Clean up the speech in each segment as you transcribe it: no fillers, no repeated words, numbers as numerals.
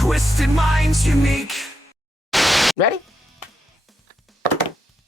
twisted minds unique. Ready?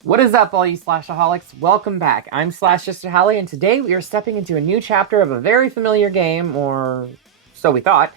What is up, all you Slashaholics? Welcome back. I'm Slash Sister Hallie, and today we are stepping into a new chapter of a very familiar game, or so we thought,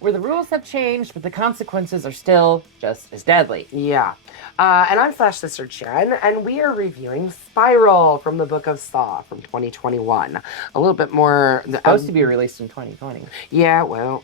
where the rules have changed, but the consequences are still just as deadly. Yeah. And I'm Slash Sister Chen, and we are reviewing Spiral from the Book of Saw from 2021. A little bit more... Supposed to be released in 2020. Yeah, well,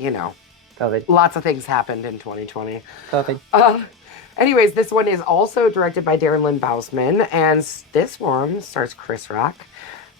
you know. COVID. Lots of things happened in 2020. COVID. Anyways, this one is also directed by Darren Lynn Bousman, and this one stars Chris Rock,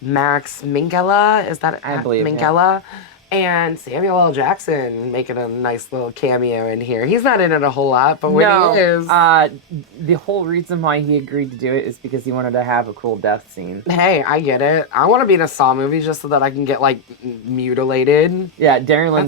Max Minghella, is that I believe, Minghella? Yeah. And Samuel L. Jackson making a nice little cameo in here. He's not in it a whole lot, but when he is... the whole reason why he agreed to do it is because he wanted to have a cool death scene. Hey, I get it. I want to be in a Saw movie just so that I can get, like, mutilated. Yeah, Darren Lynn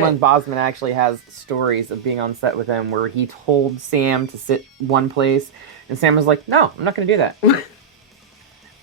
Lynn Bousman actually has stories of being on set with him where he told Sam to sit one place, and Sam was like, no, I'm not going to do that.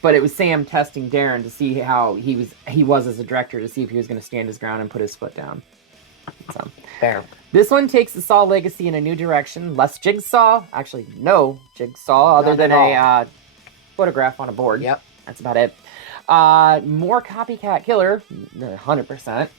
But it was Sam testing Darren to see how he was as a director, to see if he was going to stand his ground and put his foot down. So, fair. This one takes the Saw legacy in a new direction. Less jigsaw. Actually, no jigsaw other than a photograph on a board. Yep. That's about it. More copycat killer, 100%.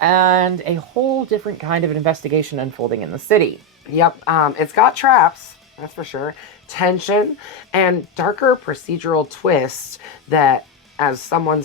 And a whole different kind of investigation unfolding in the city. Yep. It's got traps, that's for sure. Tension and darker procedural twists that as someone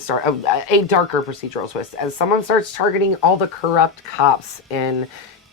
a darker procedural twist as someone starts targeting all the corrupt cops in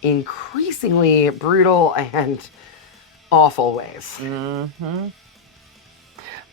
increasingly brutal and awful ways. Mm-hmm.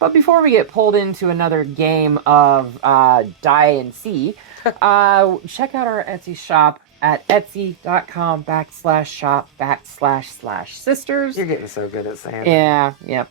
But before we get pulled into another game of die and see, check out our Etsy shop at etsy.com/shop/sisters. You're getting so good at saying that. Yeah.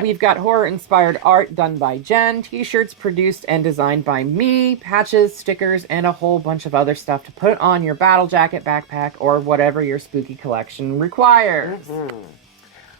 We've got horror-inspired art done by Jen, t-shirts produced and designed by me, patches, stickers, and a whole bunch of other stuff to put on your battle jacket, backpack, or whatever your spooky collection requires. Mm-hmm.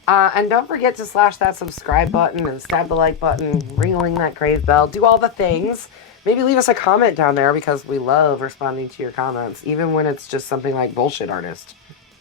And don't forget to slash that subscribe button and stab the like button, ringling that crave bell, do all the things. Maybe leave us a comment down there because we love responding to your comments, even when it's just something like bullshit artist.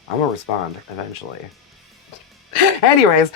I'm gonna respond eventually. Anyways,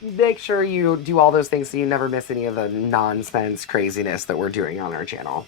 make sure you do all those things so you never miss any of the nonsense craziness that we're doing on our channel.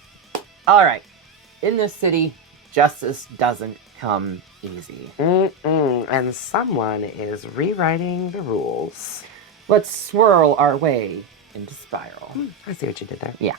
All right. In this city, justice doesn't come easy. And someone is rewriting the rules. Let's swirl our way into Spiral. I see what you did there. Yeah.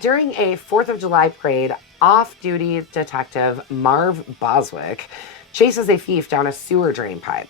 During a 4th of July parade, off-duty detective Marv Boswick chases a thief down a sewer drain pipe.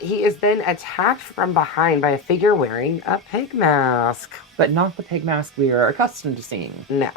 He is then attacked from behind by a figure wearing a pig mask. But not the pig mask we are accustomed to seeing. No.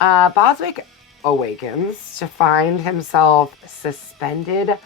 Boswick awakens to find himself suspended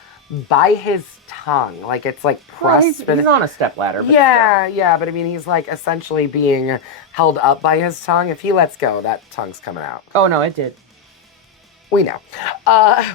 by his tongue. Like, it's like pressed. Well, he's on a stepladder. Yeah, but I mean, he's like essentially being held up by his tongue. If he lets go, that tongue's coming out. Oh, no, it did. We know.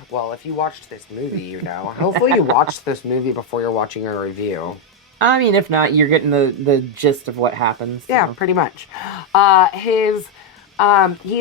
Well, if you watched this movie, you know. Hopefully you watched this movie before you're watching our review. I mean, if not, you're getting the gist of what happens. Yeah, pretty much. He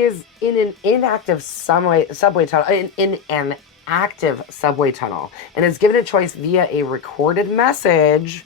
is in an inactive subway tunnel, in an active subway tunnel, and is given a choice via a recorded message: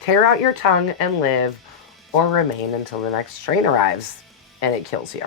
tear out your tongue and live, or remain until the next train arrives, and it kills you.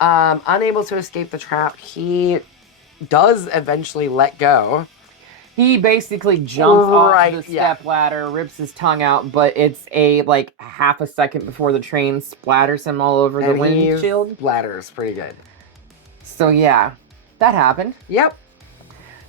Unable to escape the trap, he does eventually let go. He basically jumps off the step ladder, rips his tongue out, but it's like half a second before the train splatters him all over the windshield. Splatters, pretty good. So yeah, that happened. Yep.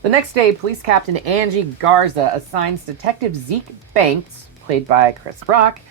The next day, Police Captain Angie Garza assigns Detective Zeke Banks, played by Chris Rock.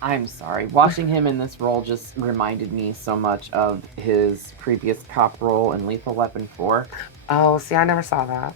I'm sorry, watching him in this role just reminded me so much of his previous cop role in Lethal Weapon 4. Oh, see, I never saw that.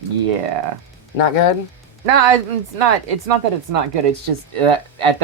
Yeah. Not good? No, it's not. It's not that it's not good. It's just at that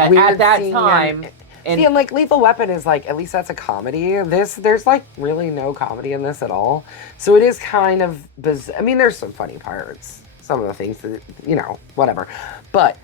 time. And like Lethal Weapon is like, at least that's a comedy. There's like really no comedy in this at all. So it is kind of bizarre. I mean, there's some funny parts. Some of the things that, you know, whatever. But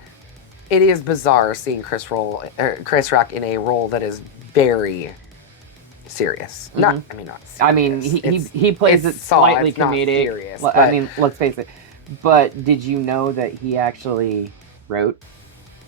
it is bizarre seeing Chris Rock in a role that is very serious. Mhm. Not, I mean, not serious. I mean, he plays it it's Saw, slightly it's not comedic. serious, I but- mean, let's face it. But did you know that he actually wrote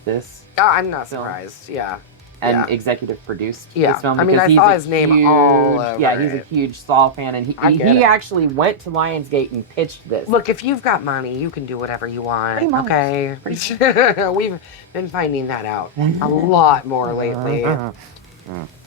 this Oh, I'm not film? surprised. Yeah. and Yeah. executive produced Yeah. this film? I mean, because I he's saw a his name huge, all over Yeah, he's a it. huge Saw fan, and I get it. he actually went to Lionsgate and pitched this. Look, if you've got money, you can do whatever you want. Pretty much. Okay. We've been finding that out a lot more lately.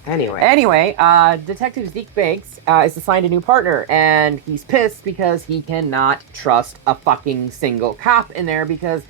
Anyway. Detective Zeke Banks is assigned a new partner, and he's pissed because he cannot trust a fucking single cop in there because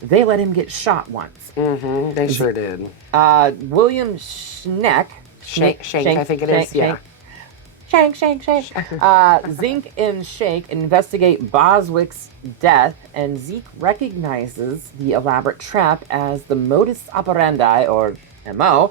they let him get shot once. Mm-hmm. They sure did. William Shank, I think it is. Yeah. Shank. Zink and Shank investigate Boswick's death, and Zeke recognizes the elaborate trap as the modus operandi, or MO,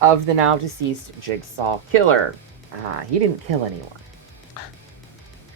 of the now deceased Jigsaw killer. He didn't kill anyone.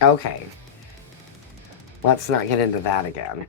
Okay. Let's not get into that again.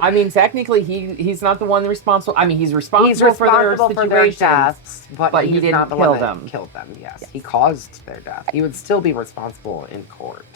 I mean, technically, he's not the one responsible. I mean, he's responsible for their situations, deaths, but he he's didn't not the kill one that them. killed them. Yes, he caused their death. He would still be responsible in court,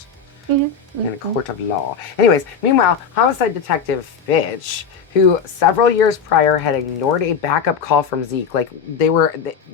in a court of law. Anyways, meanwhile, homicide detective Fitch, who several years prior had ignored a backup call from Zeke, like they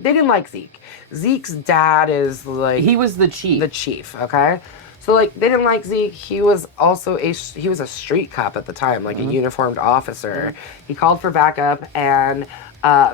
didn't like Zeke. Zeke's dad is like He was the chief. the chief. Okay. So, like, they didn't like Zeke. He was also a street cop at the time, like a uniformed officer. He called for backup, and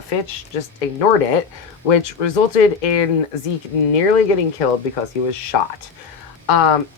Fitch just ignored it, which resulted in Zeke nearly getting killed because he was shot.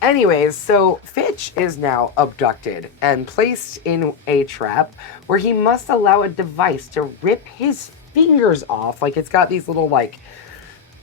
Anyways, so Fitch is now abducted and placed in a trap where he must allow a device to rip his fingers off. Like, it's got these little, like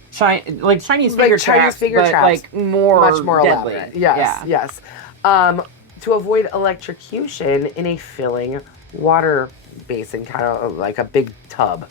Chinese finger traps, but like much more deadly. elaborate. Yes. To avoid electrocution in a filling water basin, kind of like a big tub.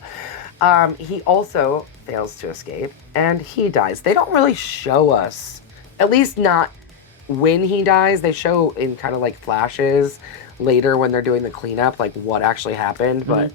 He also fails to escape, and he dies. They don't really show us, at least not when he dies. They show in kind of like flashes later when they're doing the cleanup, like what actually happened, but.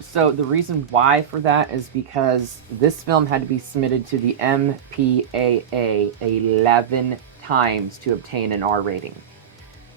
So the reason why for that is because this film had to be submitted to the MPAA 11 times to obtain an R rating.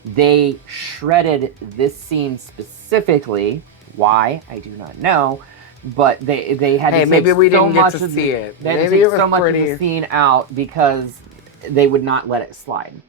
They shredded this scene specifically. Why? I do not know. But they had to take maybe we so didn't get much to of see it. They had Maybe to it take was so much of pretty- the scene out because they would not let it slide.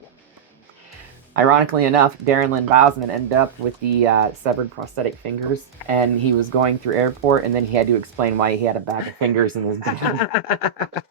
Ironically enough, Darren Lynn Bousman ended up with the severed prosthetic fingers, and he was going through airport, and then he had to explain why he had a bag of fingers in his bag.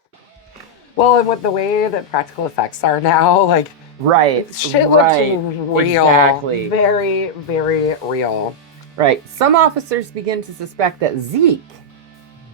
Well, and with the way that practical effects are now, like, Right. shit looks real. Exactly. Very, very real. Right. Some officers begin to suspect that Zeke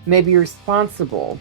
may be responsible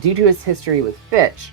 due to his history with Fitch.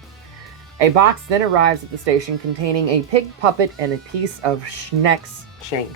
A box then arrives at the station containing a pig puppet and a piece of Shanks. Shanks.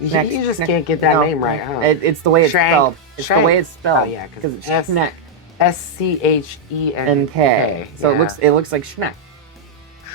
You just can't get that name right, huh? It's the way it's Schrank. spelled. It's Schrank. the way it's spelled. Oh, yeah, because it's it's Schneck. SCHENK. And K. So Yeah. it looks like Schneck.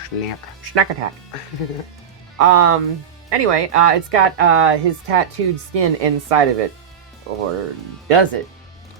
Schneck. Schneck attack. Anyway, it's got his tattooed skin inside of it. Or does it?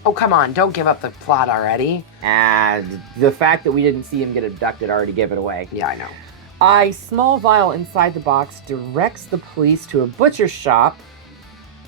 Oh, come on. Don't give up the plot already. And the fact that we didn't see him get abducted already gave it away. Yeah, I know. A small vial inside the box directs the police to a butcher shop.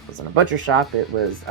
It wasn't a butcher shop, it was,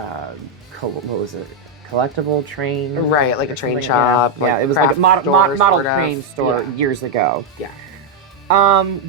what was it? Collectible train? Right, like a train shop. Yeah, like it was like a craft model store, sort of. train store Yeah. years ago. Yeah.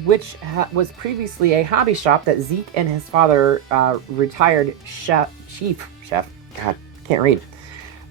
Which was previously a hobby shop that Zeke and his father, retired chief chef, God, can't read,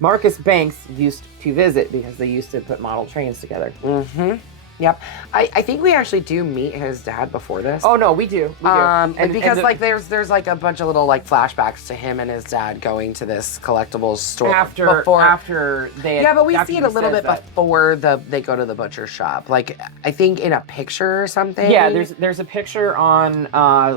Marcus Banks used to visit because they used to put model trains together. Mm-hmm. Yep. I think we actually do meet his dad before this. Oh no, we do. And because like there's like a bunch of little like flashbacks to him and his dad going to this collectibles store after they had, yeah, but we after see it he a little says bit that. before they go to the butcher shop. Like I think in a picture or something. Yeah, there's a picture on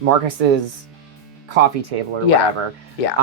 Marcus's coffee table or whatever. Yeah.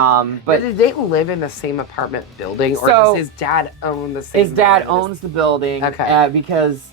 But did they live in the same apartment building, or So, does his dad own the same? his dad building? owns the building. Okay. Because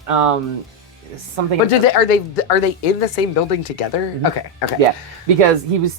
something. But are they in the same building together? Mhm. Okay. Yeah, because he was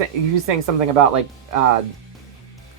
saying something about like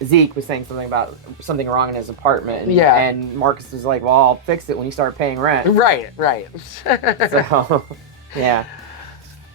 Zeke was saying something about something wrong in his apartment. And, Yeah. And Marcus was like, well, I'll fix it when you start paying rent. Right. So, yeah.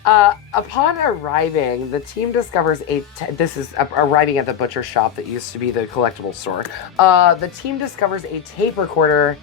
Upon arriving, the team discovers this is arriving at the butcher shop that used to be the collectible store. The team discovers a tape recorder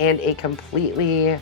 and a completely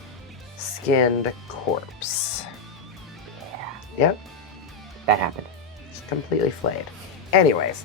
skinned corpse. Yeah. Yep. That happened. Just completely flayed. Anyways,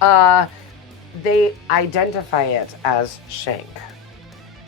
they identify it as Shank.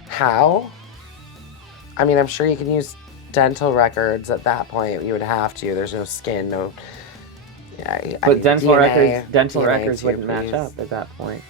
How? I mean, I'm sure you can use dental records at that point. You would have to. There's no skin, no. Yeah, But dental DNA, records too, wouldn't match please. up at that point.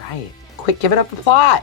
Right. Quick, give it up the plot.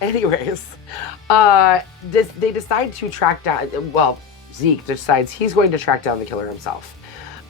Anyways, they decide to track down. Well, Zeke decides he's going to track down the killer himself.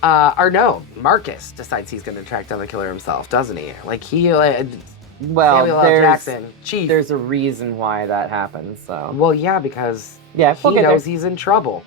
Or no, Marcus decides he's going to track down the killer himself, doesn't he? Like Well, Samuel L. Jackson, Chief. There's a reason why that happens. So Well, yeah, because yeah, we'll he get knows there. he's in trouble.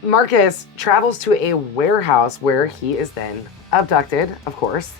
Marcus travels to a warehouse where he is then abducted, of course.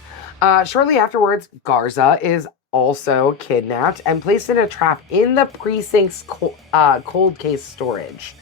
Shortly afterwards, Garza is also kidnapped and placed in a trap in the precinct's cold case storage.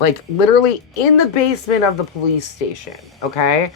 Like, literally in the basement of the police station, okay?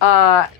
That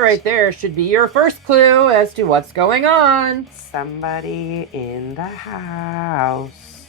right there should be your first clue as to what's going on. Somebody in the house.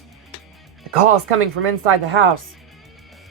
The call is coming from inside the house.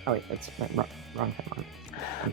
Oh wait, that's wrong thing.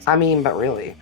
I mean, but really.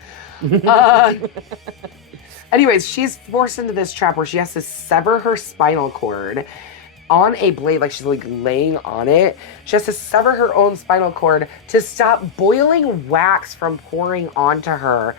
Anyways, she's forced into this trap where she has to sever her spinal cord on a blade, like she's like laying on it. She has to sever her own spinal cord to stop boiling wax from pouring onto her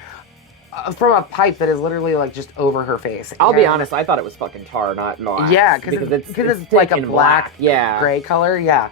from a pipe that is literally like just over her face. I'll be honest, I thought it was fucking tar, not wax. Yeah, because it's like a thick and black, yeah, gray color. Yeah,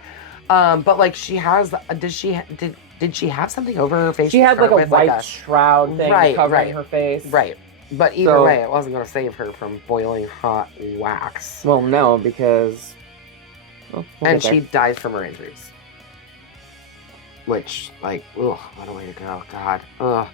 but like she has. Did she have something over her face? She to had start like a with? white shroud thing covering her face. Right. But either way, it wasn't going to save her from boiling hot wax. Well, no, because... and she dies from her injuries. Which, like, ugh, what a way to go. God. Ugh.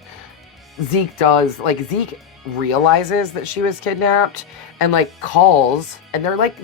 Zeke realizes that she was kidnapped and, like, calls. And they're like...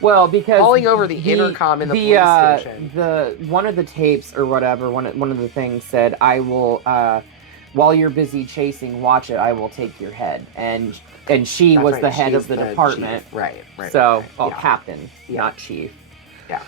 Well, because calling over the intercom in the police station. One of the tapes or whatever, one of the things said, I will... while you're busy chasing, watch it. I will take your head, and she was the head of the department, chief. Right. So, yeah. captain, not chief. Yeah.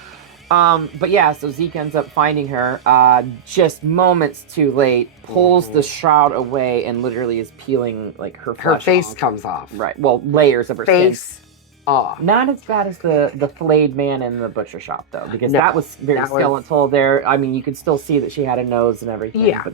But yeah, so Zeke ends up finding her, just moments too late, pulls the shroud away, and literally is peeling like her flesh Her face off. comes off. Right. Well, layers of her face skin. off. Not as bad as the flayed man in the butcher shop, though, because that was very skeletal there. I mean, you could still see that she had a nose and everything. Yeah,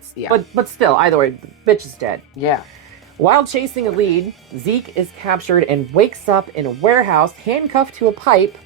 but still, either way, the bitch is dead. Yeah. While chasing a lead, Zeke is captured and wakes up in a warehouse, handcuffed to a pipe,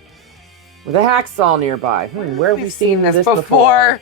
with a hacksaw nearby. Where have we seen this before?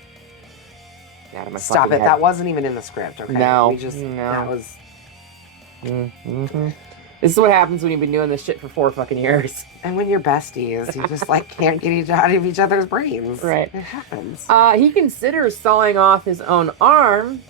Stop it! That wasn't even in the script. Okay. No. That was. Mm-hmm. This is what happens when you've been doing this shit for 4 fucking years. And when you're besties, you just like can't get out of each other's brains. Right. It happens. He considers sawing off his own arm,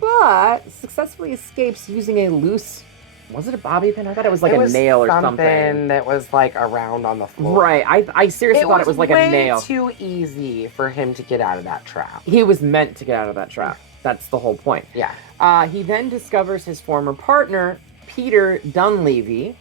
but successfully escapes using a loose... Was it a bobby pin? I thought it was like a nail or something. That was like around on the floor. Right. I seriously thought it was like a nail. It was way too easy for him to get out of that trap. He was meant to get out of that trap. That's the whole point. Yeah. He then discovers his former partner, Peter Dunleavy,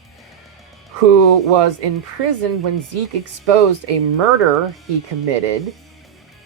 who was in prison when Zeke exposed a murder he committed,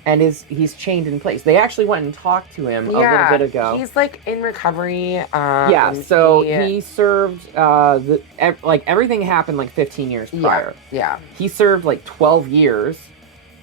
and he's chained in place. They actually went and talked to him a little bit ago. He's like in recovery. So he served everything happened like 15 years prior. Yeah. He served like 12 years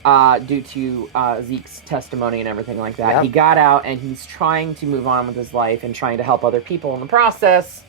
due to Zeke's testimony and everything like that. Yep. He got out and he's trying to move on with his life and trying to help other people in the process.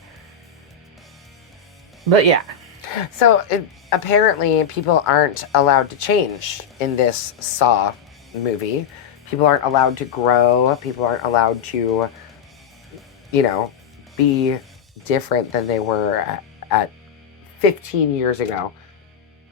But yeah. So apparently people aren't allowed to change in this Saw movie. People aren't allowed to grow. People aren't allowed to, be different than they were at 15 years ago.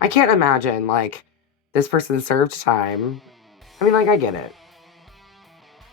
I can't imagine, like, this person served time. I mean, like, I get it.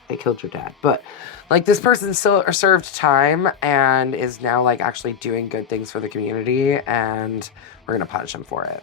they killed your dad. But like this person still served time and is now like actually doing good things for the community, and we're gonna punish him for it.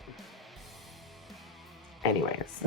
Anyways,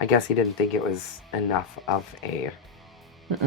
I guess he didn't think it was enough of a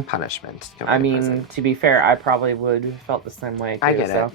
punishment. To go I to mean, prison. to be fair, I probably would have felt the same way too. I get it.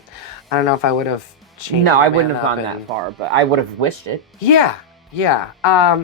I don't know if I would have changed. No, the I man wouldn't have up gone and- that far, but I would have wished it. Yeah.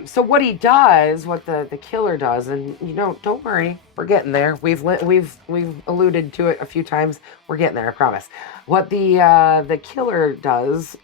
So what he does, what the killer does, and don't worry, we're getting there. We've alluded to it a few times. We're getting there, I promise. What the killer does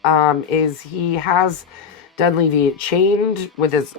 is he has Dunleavy chained with his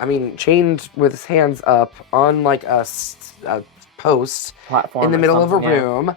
hands up on like a post Platform in the or middle of a something, yeah. room,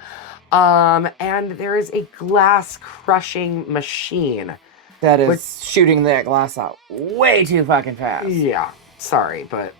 and there is a glass crushing machine. That is shooting that glass out way too fucking fast. Yeah, sorry, but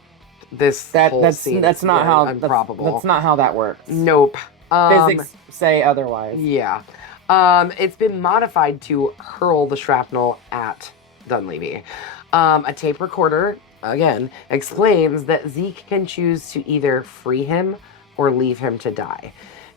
whole scene that's is not very how improbable. That's not how that works. Nope. Physics say otherwise. Yeah. It's been modified to hurl the shrapnel at Dunleavy. A tape recorder, again, explains that Zeke can choose to either free him or leave him to die.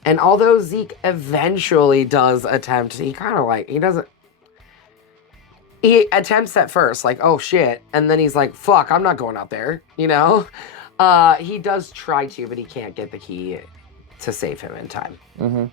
And although Zeke eventually does attempt, he attempts at first, like, oh shit, and then he's like, fuck, I'm not going out there, He does try to, but he can't get the key to save him in time. Mm-hmm.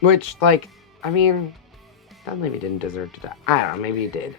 Which, Dunleavy didn't deserve to die. I don't know, maybe he did.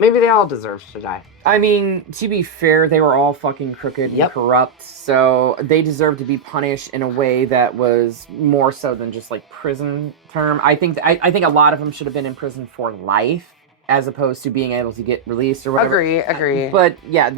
Maybe they all deserved to die. I mean, to be fair, they were all fucking crooked and corrupt, so they deserved to be punished in a way that was more so than just like prison term. I think a lot of them should have been in prison for life, as opposed to being able to get released or whatever. Agree. But yeah,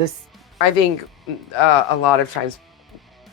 I think a lot of times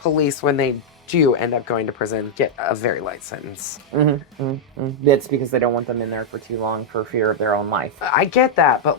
police, when they do end up going to prison, get a very light sentence. That's because they don't want them in there for too long for fear of their own life. I get that, but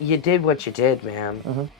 you did what you did, man.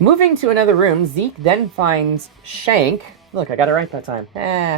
Moving to another room, Zeke then finds Shank. Look, I got it right that time.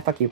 Fuck you.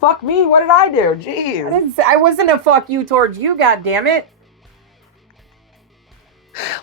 Fuck me, what did I do? Jeez. I wasn't a fuck you towards you, goddammit.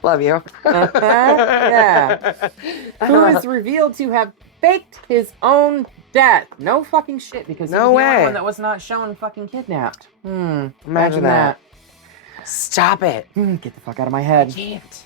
Love you. Yeah. Who is revealed to have faked his own death. No fucking shit, because he was the only one that was not shown fucking kidnapped. Imagine that. Stop it. Get the fuck out of my head. Can't.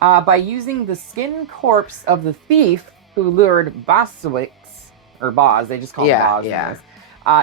By using the skin corpse of the thief who lured Boswicks, or Boz, they just call him Boz.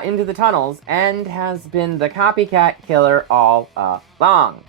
Into the tunnels, and has been the copycat killer all along.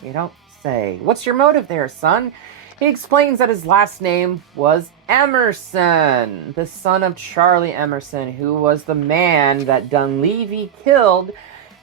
You don't say. What's your motive there, son? He explains that his last name was Emerson, the son of Charlie Emerson, who was the man that Dunleavy killed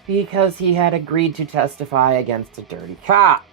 because he had agreed to testify against a dirty cop.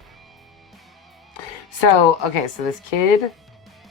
So this kid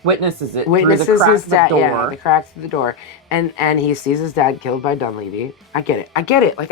witnesses it witnesses through the crack his dad, of the door. the cracks through the door, and he sees his dad killed by Dunleavy. I get it. I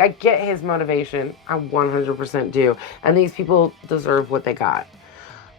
get his motivation. I 100% do. And these people deserve what they got.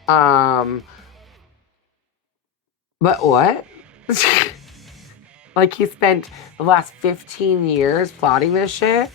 But what? He spent the last 15 years plotting this shit?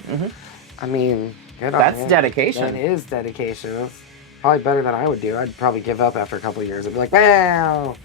I mean, good on That's him. dedication. That is dedication. That's probably better than I would do. I'd probably give up after a couple of years. I'd be like, well...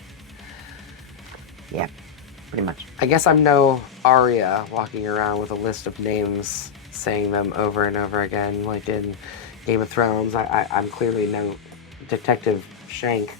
Yeah, pretty much. I guess I'm no Arya walking around with a list of names, saying them over and over again, like in Game of Thrones. I'm clearly no Detective Shank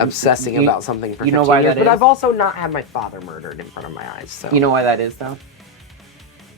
obsessing about something for 15 why years. that But is? I've also not had my father murdered in front of my eyes. So You know why that is, though?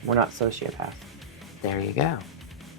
We're not sociopaths. there you go.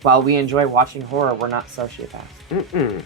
While we enjoy watching horror, we're not sociopaths.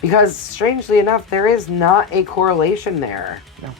Because strangely enough, there is not a correlation there. No.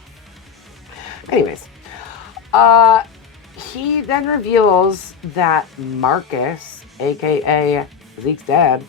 Anyways, he then reveals that Marcus, aka Zeke's dad,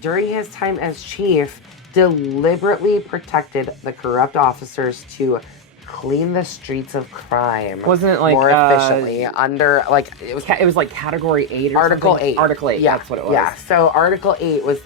during his time as chief, deliberately protected the corrupt officers to clean the streets of crime. Wasn't it more efficiently under it was like Category 8 or Article something? 8. Article 8, Yeah, that's what it was. Yeah, so Article 8 was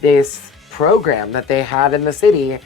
this program that they had in the city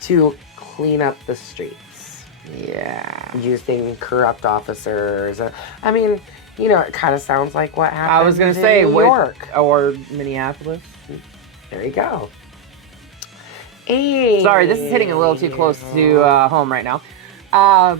to clean up the streets. Yeah. Using corrupt officers. I mean, it kind of sounds like what happened I was going to say, in New York. Or Minneapolis. There you go. Sorry, this is hitting a little too close to home right now.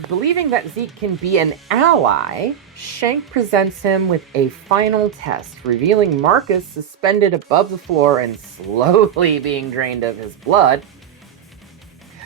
Believing that Zeke can be an ally, Shank presents him with a final test, revealing Marcus suspended above the floor and slowly being drained of his blood.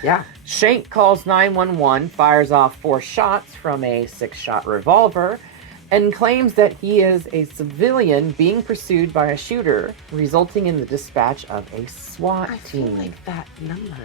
Yeah. Shank calls 911, fires off 4 shots from a 6-shot revolver, and claims that he is a civilian being pursued by a shooter, resulting in the dispatch of a SWAT feel team. like that number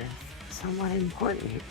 is somewhat important.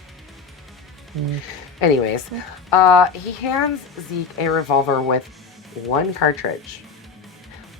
Anyways, he hands Zeke a revolver with 1 cartridge.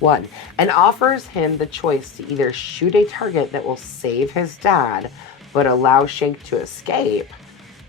And offers him the choice to either shoot a target that will save his dad, but allow Shank to escape,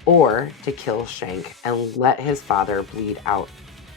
or to kill Shank and let his father bleed out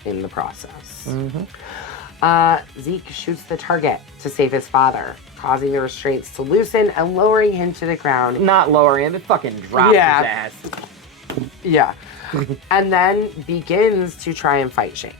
in the process. Zeke shoots the target to save his father, causing the restraints to loosen and lowering him to the ground. Not lowering him, it fucking drops his ass. Yeah. And then begins to try and fight Shank.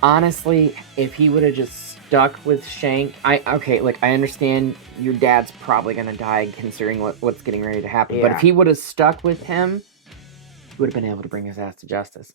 Honestly, if he would have just stuck with Shank, I understand your dad's probably gonna die considering what's getting ready to happen. Yeah. But if he would have stuck with him, he would have been able to bring his ass to justice.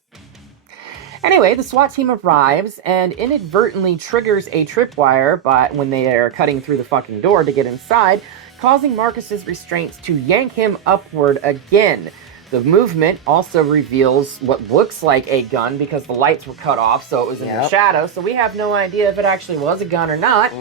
Anyway, the SWAT team arrives and inadvertently triggers a tripwire when they are cutting through the fucking door to get inside, causing Marcus's restraints to yank him upward again. The movement also reveals what looks like a gun because the lights were cut off, so it was in the shadow, so we have no idea if it actually was a gun or not,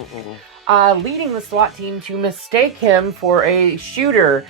leading the SWAT team to mistake him for a shooter,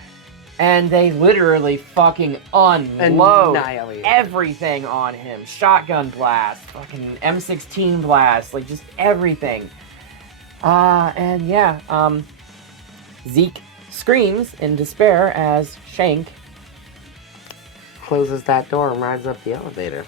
and they literally fucking unload everything on him. Shotgun blast, fucking M16 blast, like just everything. Zeke screams in despair as Shank closes that door and rides up the elevator.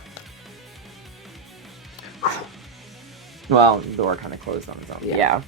Well, the door kind of closed on its own. Yeah.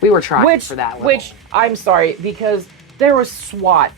We were trying for that one. Which, I'm sorry, because there was SWAT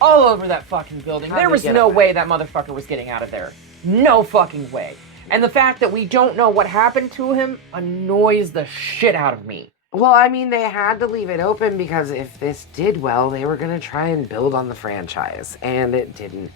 all over that fucking building. There was no way that motherfucker was getting out of there. No fucking way. And the fact that we don't know what happened to him annoys the shit out of me. Well, I mean, they had to leave it open because if this did well, they were going to try and build on the franchise, and it didn't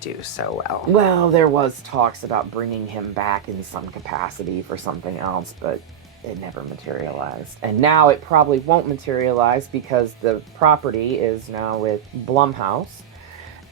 do so well. Well, there was talks about bringing him back in some capacity for something else, but it never materialized. And now it probably won't materialize because the property is now with Blumhouse,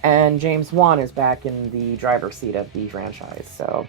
and James Wan is back in the driver's seat of the franchise, so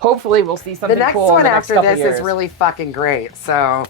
hopefully we'll see something cool in the next couple years. After this is really fucking great, so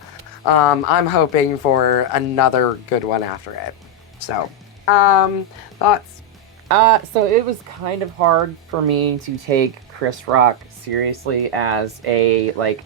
I'm hoping for another good one after it. So, thoughts? So it was kind of hard for me to take Chris Rock seriously as a, like,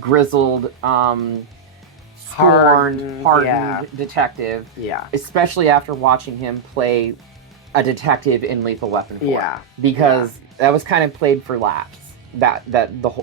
grizzled, hardened detective. Yeah. Especially after watching him play a detective in Lethal Weapon 4. Because that was kind of played for laughs.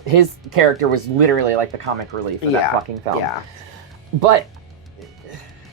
His character was literally like the comic relief of that fucking film. Yeah. But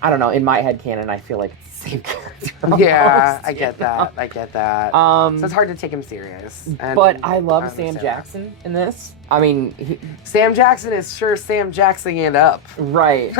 I don't know, in my head canon, I feel like it's the same character. Almost, I get that. So it's hard to take him serious. But I love Sam Jackson in this. I mean, Sam Jackson is sure Sam Jackson it up. Right.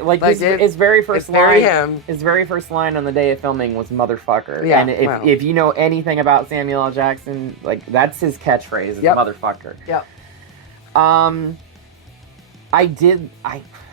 like his very first line. Very him. His very first line on the day of filming was "motherfucker." Yeah. And if you know anything about Samuel L. Jackson, like that's his catchphrase is "motherfucker." Yep.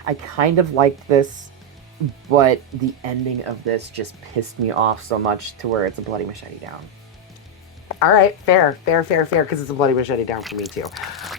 I kind of liked this, but the ending of this just pissed me off so much to where it's a bloody machete down. All right, fair, because it's a bloody machete down for me too.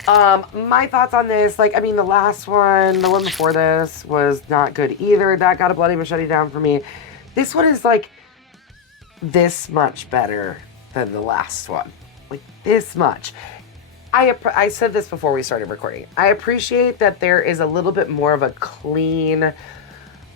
My thoughts on this, like, I mean, the one before this was not good either. That got a bloody machete down for me. This one is like this much better than the last one. Like this much. I said this before we started recording. I appreciate that there is a little bit more of a clean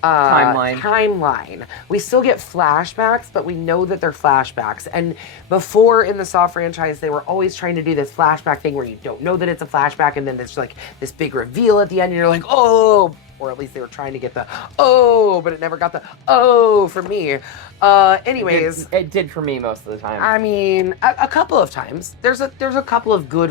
timeline. We still get flashbacks, but we know that they're flashbacks. And before in the Saw franchise, they were always trying to do this flashback thing where you don't know that it's a flashback, and then there's like this big reveal at the end, and you're like, oh, or at least they were trying to get the oh, but it never got the oh for me. Anyways, it did for me most of the time. I mean, a couple of times. There's a couple of good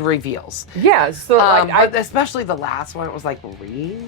reveals. Yeah, so but especially the last one, it was like, really?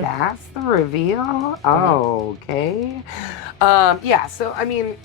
That's the reveal? Oh, okay. Yeah, so I mean,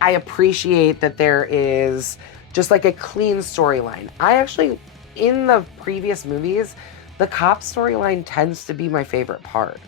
I appreciate that there is just like a clean storyline. I actually, in the previous movies, the cop storyline tends to be my favorite part.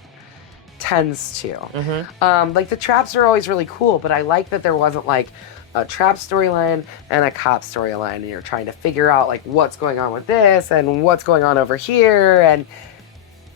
Tends to. Like the traps are always really cool, but I like that there wasn't like a trap storyline and a cop storyline, and you're trying to figure out like what's going on with this and what's going on over here. And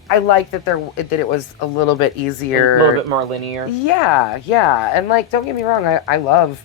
I like that it was a little bit easier, a little bit more linear. Yeah, and like don't get me wrong, I love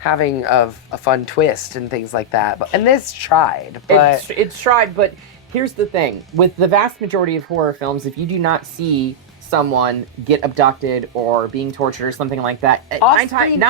having a fun twist and things like that. And this tried, but it's tried. But here's the thing: with the vast majority of horror films, if you do not see someone get abducted or being tortured or something like that, nine times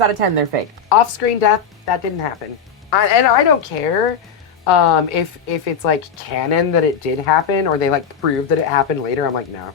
out of 10 they're fake. Off-screen death, that didn't happen. And I don't care if it's like canon that it did happen or they like prove that it happened later. I'm like, no,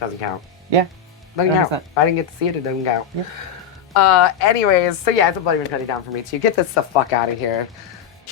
doesn't count. Yeah, doesn't count. If I didn't get to see it, it doesn't count. Yeah. Anyways, so yeah, it's a bloody cutting down for me too. Get this the fuck out of here.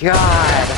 God.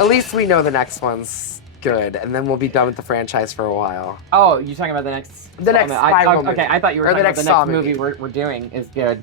At least we know the next one's good, and then we'll be done with the franchise for a while. Oh, you're talking about the next Spiral movie. Okay, I thought you were talking about the next movie we're doing is good.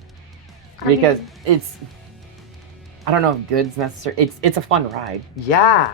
Because it's, I don't know if good's necessary. It's a fun ride. Yeah.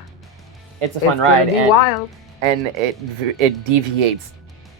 It's a fun ride. It's wild. And it deviates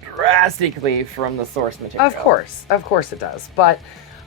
drastically from the source material. Of course it does. But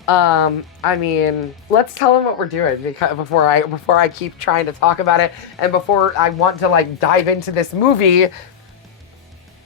I mean, let's tell them what we're doing before I keep trying to talk about it, and before I want to like dive into this movie,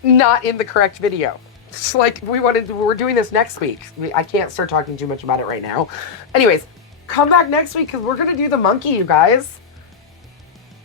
not in the correct video. It's like we're doing this next week. I can't start talking too much about it right now. Anyways, come back next week because we're gonna do the monkey, you guys.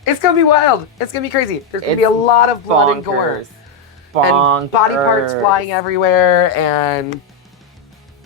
It's gonna be wild. It's gonna be crazy. There's gonna be a lot of blood and gore, and body parts flying everywhere, and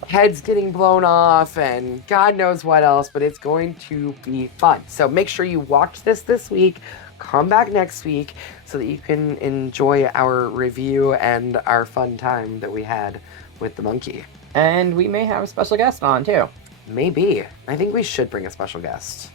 heads getting blown off, and God knows what else, but it's going to be fun. So make sure you watch this week, come back next week, so that you can enjoy our review and our fun time that we had with the monkey. And we may have a special guest on, too. Maybe. I think we should bring a special guest.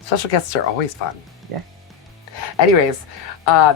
Special guests are always fun. Yeah. Anyways,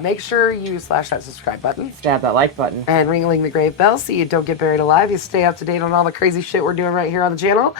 make sure you slash that subscribe button. Stab that like button. And ring the grave bell so you don't get buried alive. You stay up to date on all the crazy shit we're doing right here on the channel.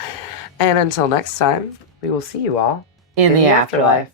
And until next time, we will see you all in the afterlife.